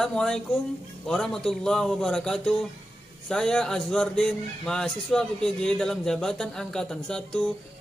Assalamualaikum warahmatullahi wabarakatuh. Saya Azwardin, mahasiswa PPG dalam Jabatan Angkatan 1,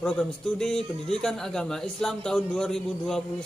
Program Studi Pendidikan Agama Islam tahun 2021.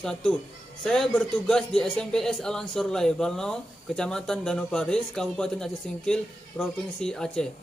Saya bertugas di SMPS Al-Ansor Layebalno, Kecamatan Danau Paris, Kabupaten Aceh Singkil, Provinsi Aceh.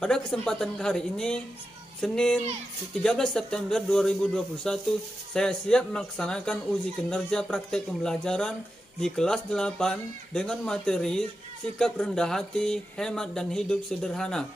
Pada kesempatan hari ini, Senin 13 September 2021, saya siap melaksanakan uji kinerja praktek pembelajaran di kelas 8 dengan materi sikap rendah hati, hemat dan hidup sederhana.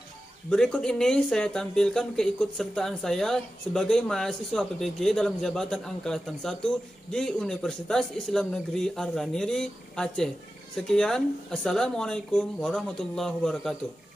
Berikut ini saya tampilkan keikutsertaan saya sebagai mahasiswa PPG dalam Jabatan Angkatan 1 di Universitas Islam Negeri Ar-Raniri, Aceh. Sekian, Assalamualaikum warahmatullahi wabarakatuh.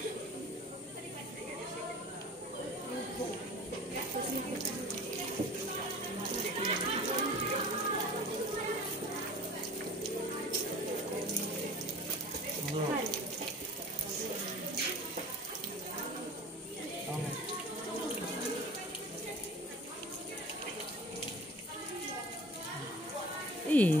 Iya.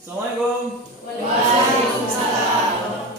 Assalamualaikum. Waalaikumsalam.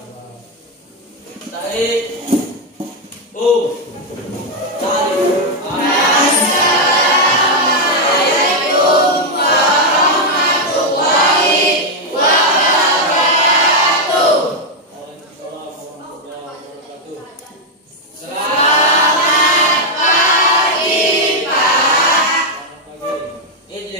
Tarik.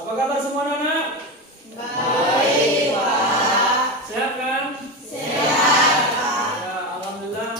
Apa kabar semua anak? Baik, Pak. Sehat kan? Sehat, Pak. Ya, alhamdulillah.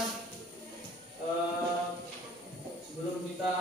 Sebelum kita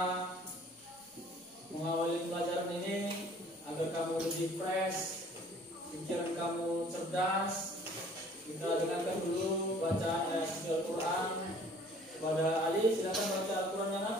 mengawali pelajaran ini, agar kamu lebih fresh, pikiran kamu cerdas, kita dengarkan dulu bacaan ayat suci Al-Quran. Kepada Ali, silakan baca Al-Quran ya, nak.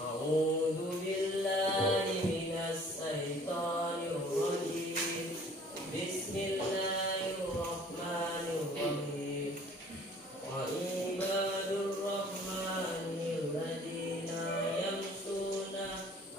A'udzu billahi minas syaitonir rajim. Bismillahirrahmanirrahim. Wa ibadur rahmanil ladzina yamshuna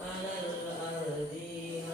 'alal ardi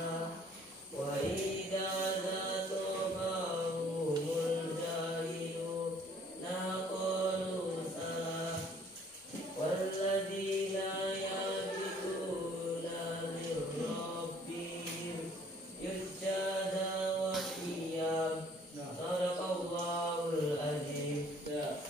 wa idza zatabahumul jahiluna qalu salam walladzina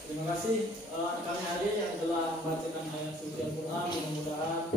Terima kasih kami hadir yang telah membacakan ayat suci Al-Quran. Mudah-mudahan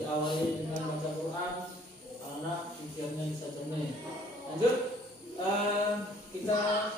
diawali dengan baca Quran, anak pikirnya bisa jernih. Lanjut, kita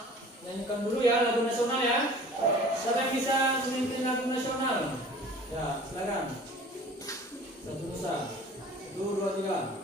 nyanyikan dulu ya lagu nasional ya. Siapa yang bisa memimpin lagu nasional? Ya, silakan. Satu Nusa, 1, 2, 3.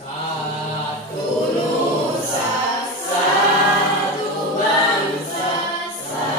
Satu Nusa, satu bangsa, satu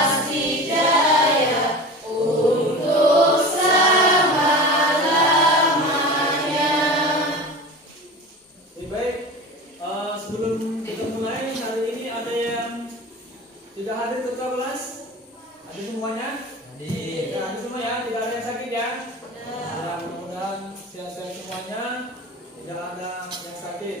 Tidak ada yang sakit.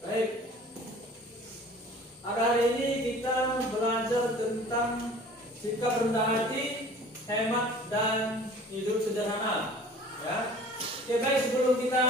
Baik. Pada hari ini kita belajar tentang sikap rendah hati, hemat dan hidup sederhana. Ya. Oke, baik, sebelum kita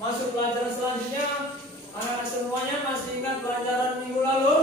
masuk pelajaran selanjutnya, anak-anak semuanya masih ingat pelajaran minggu lalu?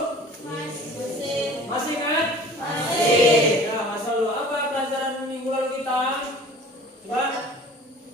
Masih ingat? Masih. Ya, masa lalu apa pelajaran minggu lalu kita? Coba.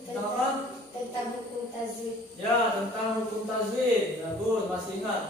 Tentang apa? Tentang hukum tajwid. Ya, tentang hukum tajwid. Bagus, masih ingat.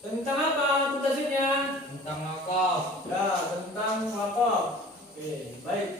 Tentang apa hukum tajwidnya? Tentang wakaf. Ya, tentang wakaf. Oke, baik.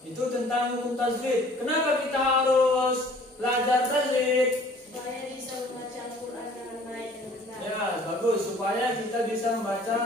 Itu tentang hukum tajwid. Kenapa kita harus belajar tajwid? Supaya bisa membaca Al-Quran dengan baik dan benar. Ya, bagus. Supaya kita bisa membaca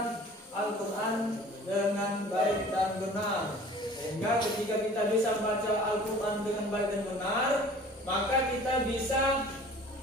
Al-Quran dengan baik dan benar. Sehingga ketika kita bisa membaca Al-Quran dengan baik dan benar, maka kita bisa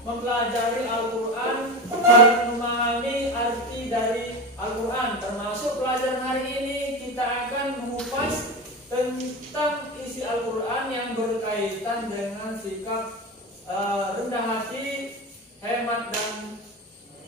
mempelajari Al-Quran dan memahami arti dari Al-Quran. Termasuk pelajaran hari ini kita akan mengupas tentang isi Al-Quran yang berkaitan dengan sikap rendah hati, hemat dan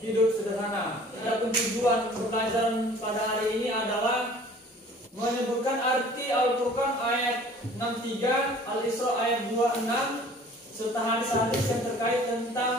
hidup sederhana. Adapun tujuan pembelajaran pada hari ini adalah menyebutkan arti Al-Quran ayat 63, Al-Isra ayat 26, serta hadis-hadis yang terkait tentang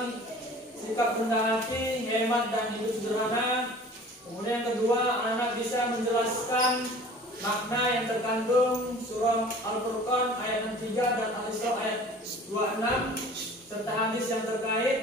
sikap rendah hati, hemat dan hidup sederhana. Kemudian yang kedua, anak bisa menjelaskan makna yang terkandung surah Al-Furqan ayat 63 dan Al-Isra ayat 26 serta hadis yang terkait.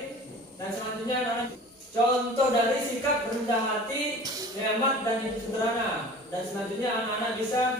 Dan selanjutnya anak contoh dari sikap rendah hati, hemat dan hidup sederhana. Dan selanjutnya anak-anak bisa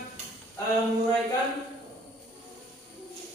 menguraikan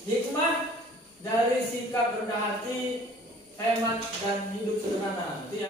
hikmah dari sikap rendah hati, hemat dan hidup sederhana. Itu ya.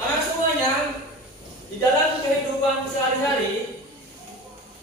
Anak semuanya, di dalam kehidupan sehari-hari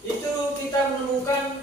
itu kita menemukan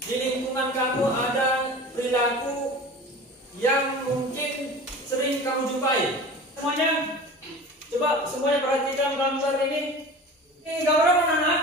di lingkungan kamu ada perilaku yang mungkin sering kamu jumpai. Semuanya, coba semuanya perhatikan gambar ini. Ini gambar apa, anak?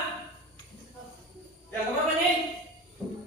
Ya, gambar apa ini?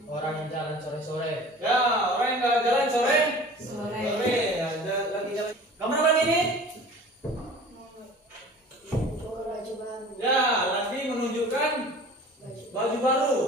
Orang yang jalan sore-sore. Ya, orang yang jalan sore. Ya, lagi jalan. Gambar apa ini? Baju baru. Ya, lagi menunjukkan baju baru.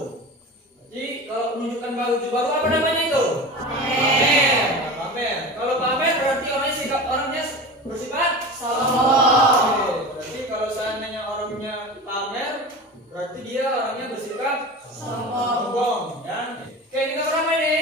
Jadi kalau menunjukkan baju baru apa namanya itu? Pamer. Pamer. Kalau pamer berarti orangnya bersifat sombong. Berarti kalau seandainya orangnya pamer, berarti dia orangnya bersifat sombong. Ya. Oke, ini gambar apa ini?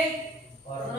Orang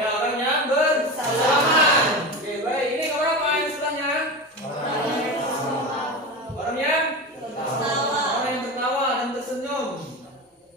Ya, orangnya bersalaman. Oke, baik. Ini gambar apa yang sebelahnya? Orang yang tertawa dan tersenyum.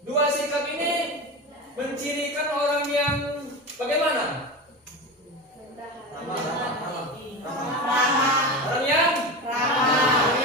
Dua sikap ini mencirikan orang yang bagaimana? Ramah. Orang yang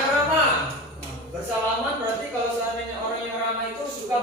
ramah. Bersalaman berarti kalau seandainya orang yang ramah itu suka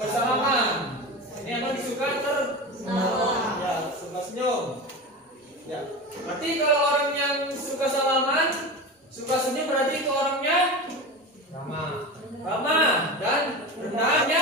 bersalaman. Ini apa disuka ya, suka senyum. Ya. Berarti kalau orang yang suka salaman, suka senyum berarti itu orangnya ramah dan rendah hati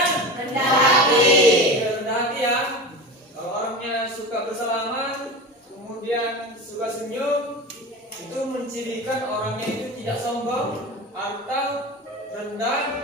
ya. Kalau orangnya suka bersalaman, kemudian suka senyum, itu mencirikan orangnya itu tidak sombong atau rendah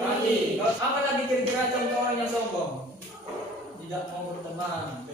hati. Apa tadi kira-kira contoh orang yang sombong? Tidak mau berteman,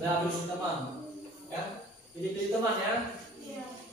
habis teman, ya, pilih-pilih teman ya.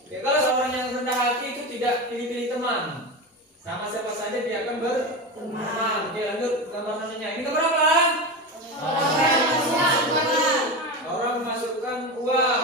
Ya, kalau seorang yang rendah hati itu tidak pilih-pilih teman, sama siapa saja dia akan berteman. Oke, lanjut gambar selanjutnya. Ini gambar apa? Orang memasukkan uang.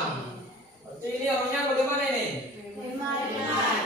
Berarti ini orangnya bagaimana ini?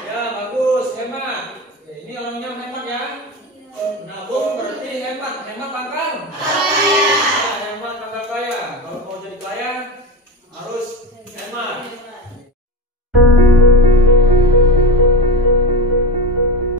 Ya, bagus, hemat. Oke, ini orangnya hemat ya. Menabung berarti hemat pangkal. Ya, hemat pangkal kaya. Kalau mau jadi kaya harus hemat.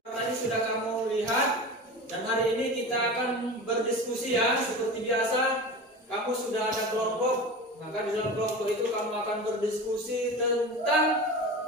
Tadi sudah kamu lihat, dan hari ini kita akan berdiskusi ya. Seperti biasa, kamu sudah ada kelompok, maka di dalam kelompok itu kamu akan berdiskusi tentang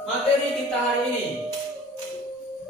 materi kita hari ini.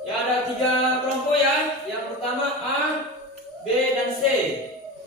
Ya, ada 3 kelompok ya. Yang pertama A, B, dan C.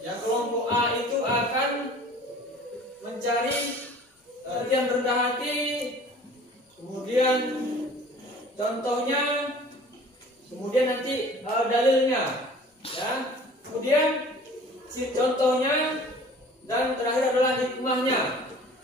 Yang kelompok A itu akan mencari yang rendah hati, kemudian contohnya, kemudian nanti dalilnya, ya. Kemudian si contohnya dan terakhir adalah hikmahnya.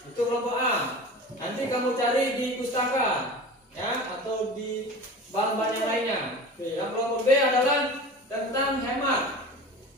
Itu kelompok A. Nanti kamu cari di pustaka, ya, atau di bahan-bahan yang lainnya. Yang kelompok B adalah tentang hemat.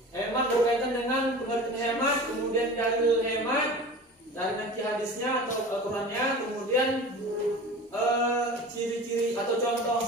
Hemat berkaitan dengan pengertian hemat, kemudian dalil hemat, dari nanti hadisnya atau Al-Qur'annya, kemudian ciri-ciri atau contoh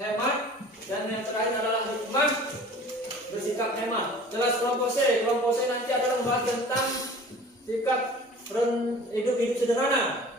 hemat, dan yang terakhir adalah hikmah bersikap hemat. Jelas kelompok C. Kelompok C nanti adalah membahas tentang sikap hidup sederhana.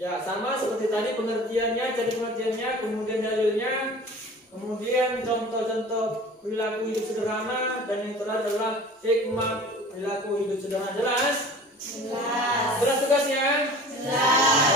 Ya, sama seperti tadi pengertiannya, cari pengertiannya, kemudian dalilnya, kemudian contoh-contoh perilaku hidup sederhana, dan yang terakhir adalah hikmah perilaku hidup sederhana. Jelas? Jelas. Jelas tugasnya? Jelas.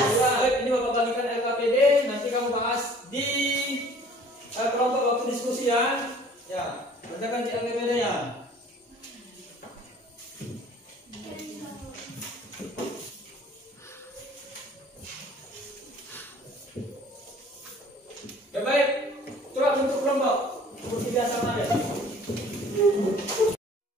Ini Bapak bagikan LKPD, nanti kamu bahas di kelompok waktu diskusi ya. Ya, kerjakan di LKPD ya. Ya baik, coba bentuk kelompok. Seperti biasa ada.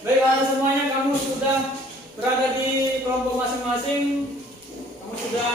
Baik, semuanya kamu sudah berada di kelompok masing-masing. Kamu sudah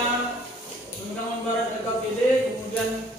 memegang lembaran LKPD, kemudian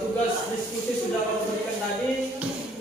tugas diskusi sudah kamu berikan tadi.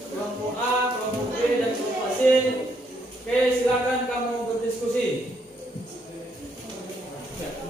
Kelompok A, kelompok B, dan kelompok C. Oke, silakan kamu berdiskusi.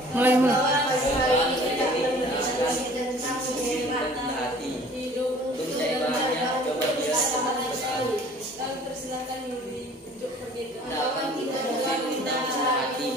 Mulai. Pagi hari ini kita akan berdiskusi tentang hemat hidup untuk menjaga kebersihan sekali. Kami persilakan untuk pergi. Kawan kita juga minta hati.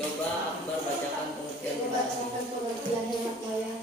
Coba Akbar bacakan pengertian hemat saya.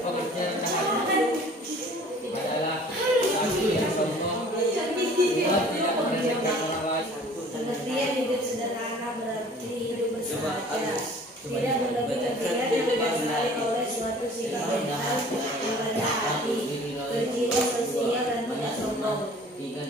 pengertian hati adalah satu yang contoh dua tidak meremehkan orang lain. Pengertian hidup sederhana berarti hidup Coba bersahaja, coba tidak berlebih-lebihan yang didasari oleh suatu sikap mental yang rendah hati, berjiwa sosial dan tidak sombong. Tiga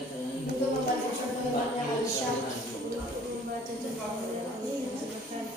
Untuk membaca contoh hebatnya Aisyah, untuk membaca contoh hebatnya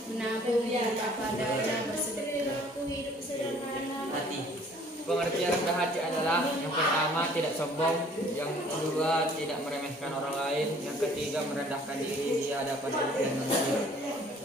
menabung dan apa adanya bersedekah. Hidup sederhana. hati. Pengertian rendah hati adalah yang pertama tidak sombong, yang kedua tidak meremehkan orang lain, yang ketiga merendahkan diri di hadapan Allah dan manusia.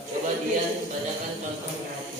Coba Dian bacakan contoh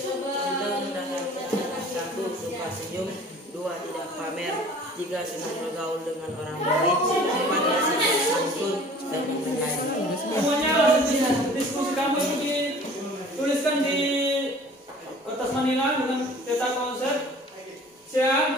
rendah hati adalah satu suka senyum, dua tidak pamer, tiga senang bergaul dengan orang baik, empat bersifat santun dan yang lain. Semuanya diskusi kamu ini dituliskan di kertas manila dengan peta konsep. Siap?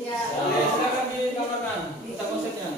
Ya. Silakan digambarkan peta konsepnya.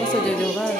Masa jauh-jauh kan?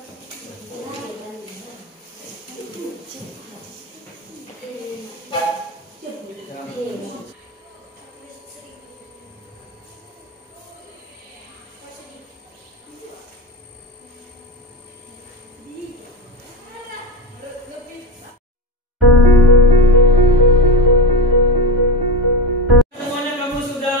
Semuanya kamu sudah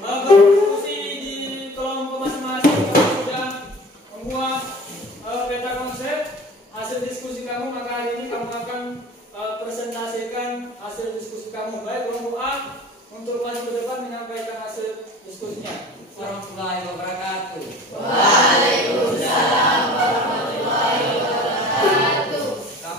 berdiskusi di kelompok masing-masing. Kamu sudah membuat peta konsep hasil diskusi kamu. Maka hari ini kamu akan presentasikan hasil diskusi kamu. Baik, kelompok A untuk maju ke depan menyampaikan hasil diskusinya. Warahmatullahi wabarakatuh.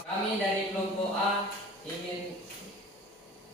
Kami dari kelompok A ingin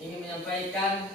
menyampaikan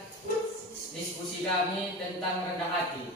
diskusi kami tentang rendah hati.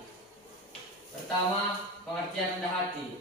Pertama, pengertian rendah hati.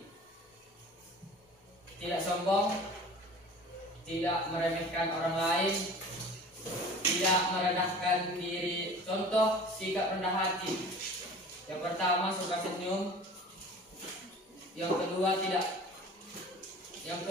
Tidak sombong, tidak meremehkan orang lain, tidak merendahkan diri. Contoh sikap rendah hati. Yang pertama, suka senyum, Yang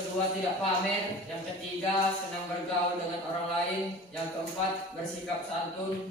kedua tidak pamer, yang ketiga senang bergaul dengan orang lain, yang keempat bersikap santun.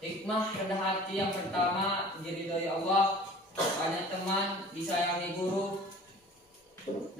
Hikmah rendah hati yang pertama diridhoi Allah, banyak teman, disayangi guru,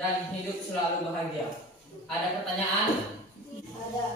dan hidup selalu bahagia. Ada pertanyaan? Ada.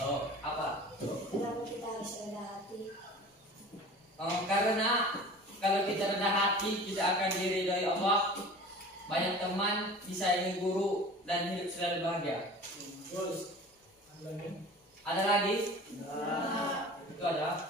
Oh, apa? Kenapa kita harus rendah hati? Oh, karena kalau kita rendah hati kita akan diridhoi Allah, banyak teman, disayangi guru, dan hidup selalu bahagia. Terus Ada lagi? Itu ada?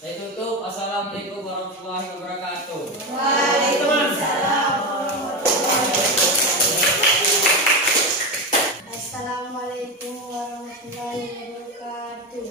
Saya tutup. Assalamualaikum warahmatullahi wabarakatuh. Waalaikumsalam. Assalamualaikum warahmatullahi wabarakatuh.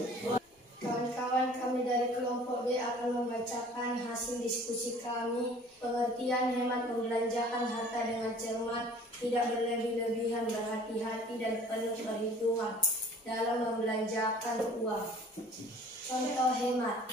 Kawan-kawan, kami dari kelompok B akan membacakan hasil diskusi kami. Pengertian hemat: membelanjakan harta dengan cermat, tidak berlebih-lebihan, berhati-hati dan penuh perhitungan dalam membelanjakan uang. Contoh hemat: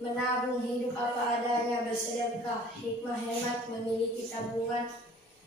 menabung hidup apa adanya, bersedekah. Hikmah hemat: memiliki tabungan,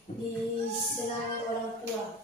disenangi orang tua.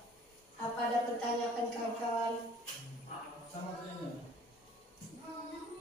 Apa ada pertanyaan kawan-kawan?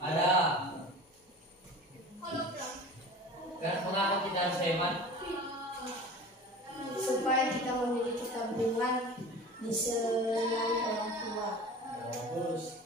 Ada. Mengapa kita harus hemat? Supaya kita memiliki tabungan, disenangi orang tua.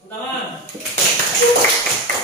tangan.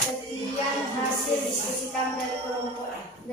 Sekian hasil diskusi kami dari kelompok B.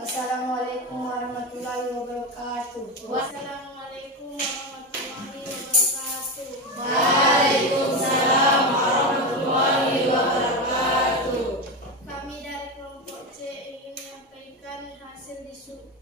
Wassalamualaikum warahmatullahi wabarakatuh. Wassalamualaikum warahmatullahi wabarakatuh. Waalaikumsalam warahmatullahi wabarakatuh. Kami dari kelompok C ingin menyampaikan hasil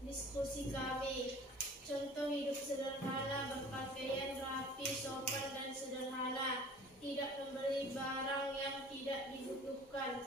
diskusi kami. Contoh hidup sederhana, berpakaian rapi, sopan dan sederhana, tidak membeli barang yang tidak dibutuhkan.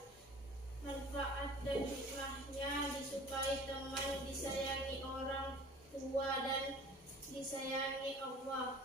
Manfaat dan hikmahnya: disukai teman, disayangi orang tua dan disayangi Allah.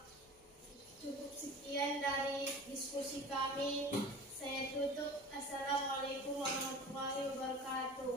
Cukup sekian dari diskusi kami. Saya tutup. Assalamualaikum warahmatullahi wabarakatuh.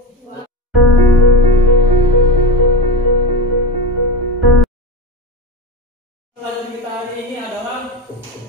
Pelajaran kita hari ini adalah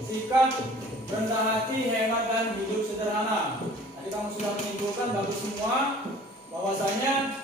sikap rendah hati, hemat dan hidup sederhana. Tadi kamu sudah menyimpulkan bagus semua bahwasanya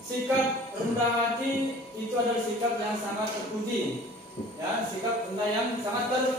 sikap rendah hati itu adalah sikap yang sangat terpuji. Ya, sikap rendah yang sangat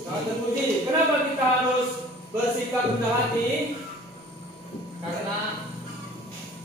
terpuji. Kenapa kita harus bersikap rendah hati? Karena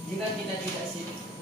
jika kita tidak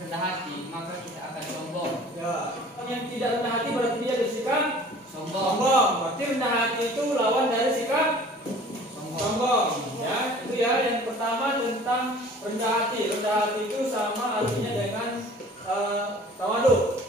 rendah hati, maka kita akan sombong. Ya, yang tidak rendah hati berarti dia bersikap Sombong. Berarti rendah hati itu lawan dari sikap sombong. Ya, itu ya yang pertama tentang rendah hati. Rendah hati itu sama artinya dengan tawadhu.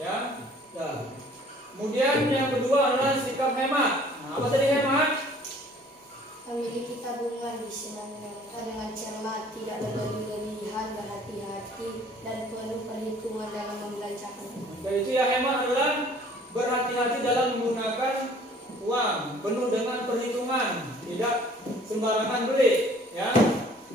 Ya. Ya. Kemudian yang kedua adalah sikap hemat. Nah, apa tadi hemat? Memiliki tabungan, disenangi dengan cermat, tidak berlebih-lebihan, berhati-hati dan penuh perhitungan dalam membelanjakan. Nah, itu ya hemat adalah berhati-hati dalam menggunakan uang, penuh dengan perhitungan, tidak sembarangan beli. Ya,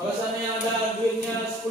kalau seandainya ada duitnya 10.000,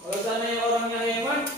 kalau seandainya orangnya hemat,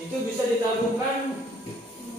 itu bisa ditabungkan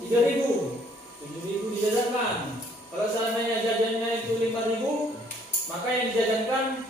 3.000, 7.000 dijajankan. Kalau seandainya jajannya itu 5.000, maka yang dijajankan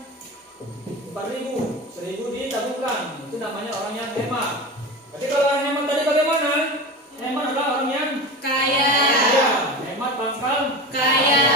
4.000, 1.000 ditabungkan. Itu namanya orang yang hemat. Jadi kalau orang hemat tadi bagaimana? Hemat adalah orang yang Kaya. Hemat pangkal Kaya.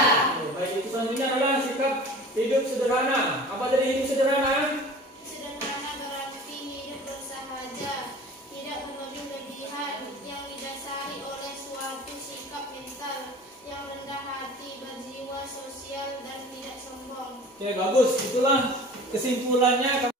Baik, itu selanjutnya adalah sikap hidup sederhana. Apa tadi hidup sederhana? Sederhana berarti hidup bersahaja, tidak berlebih-lebihan, yang didasari oleh suatu sikap mental yang rendah hati, berjiwa sosial dan tidak sombong. Oke, bagus. Itulah kesimpulannya.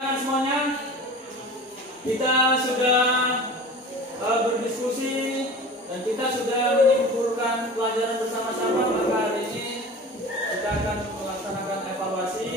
Semuanya, kita sudah berdiskusi dan kita sudah menyimpulkan pelajaran bersama-sama. Maka hari ini kita akan melaksanakan evaluasi.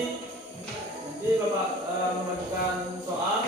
Nanti Bapak membagikan soal,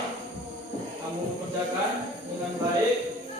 kamu kerjakan dengan baik,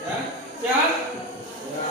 ya. Siap? Ya.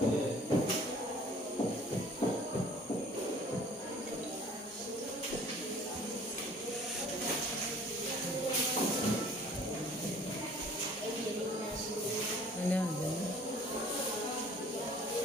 Oke.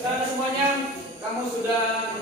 Sekarang semuanya kamu sudah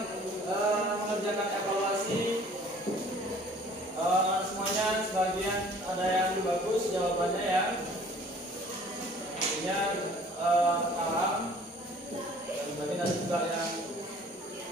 mengerjakan evaluasi. Semuanya sebagian ada yang bagus jawabannya ya. Artinya paham. Dan sebagian ada juga yang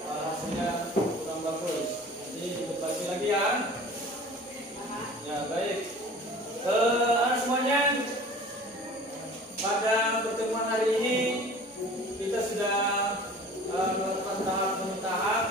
hasilnya kurang bagus. Jadi dibagi lagi ya. Ya baik. Anak semuanya, pada pertemuan hari ini kita sudah melakukan tahap demi tahap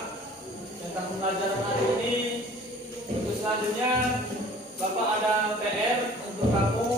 tentang pembelajaran hari ini. Untuk selanjutnya, Bapak ada PR untuk kamu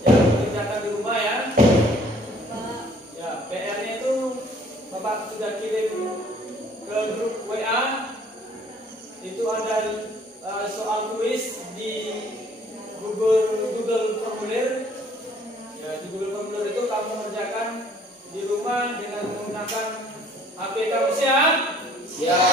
yang dikerjakan di rumah ya. Ya, PR-nya itu Bapak sudah kirim ke grup WA. Itu ada soal kuis di Google Formulir. Ya, di Google Formulir itu kamu kerjakan di rumah dengan menggunakan HP kamu siap? Siap.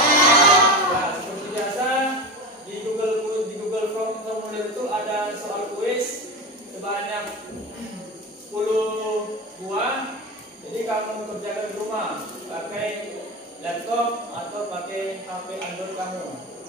Nah, seperti biasa di Google Formulir itu ada soal kuis sebanyak 10 buah. Jadi kamu kerjakan di rumah pakai laptop atau pakai HP Android kamu.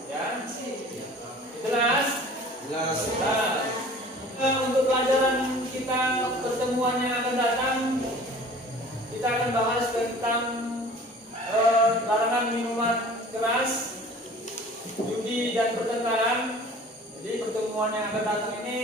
Ya. Jelas? Jelas. Nah, untuk pelajaran kita pertemuannya akan datang, kita akan bahas tentang larangan minuman keras, judi dan pertengkaran. Jadi pertemuan yang akan datang ini,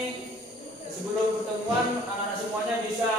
sebelum pertemuan anak-anak semuanya bisa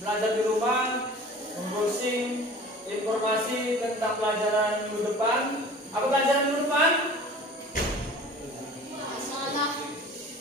belajar di rumah, membrowsing informasi tentang pelajaran minggu depan. Apa pelajaran minggu depan?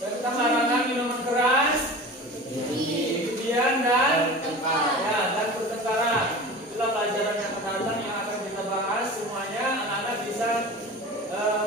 Tentang larangan minuman keras, judian dan pertengkaran. Itulah pelajaran yang akan datang yang akan kita bahas semuanya. Anak-anak bisa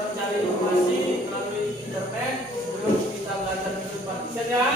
mencari informasi melalui internet sebelum kita belajar minggu depan. Siap ya?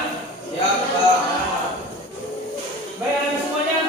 Siap, Pak. Baik anak semuanya,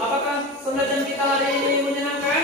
apakah pembelajaran kita hari ini menyenangkan?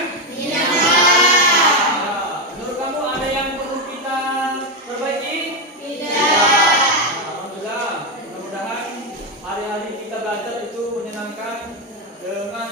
Menurut kamu ada yang perlu kita perbaiki? Hari-hari kita belajar itu menyenangkan dengan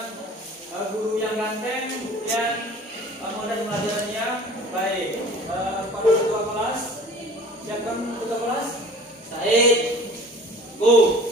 guru yang ganteng dan model pelajarannya baik. Pada ketua kelas, siapkan ketua kelas. Said, Bu,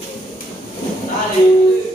Salih.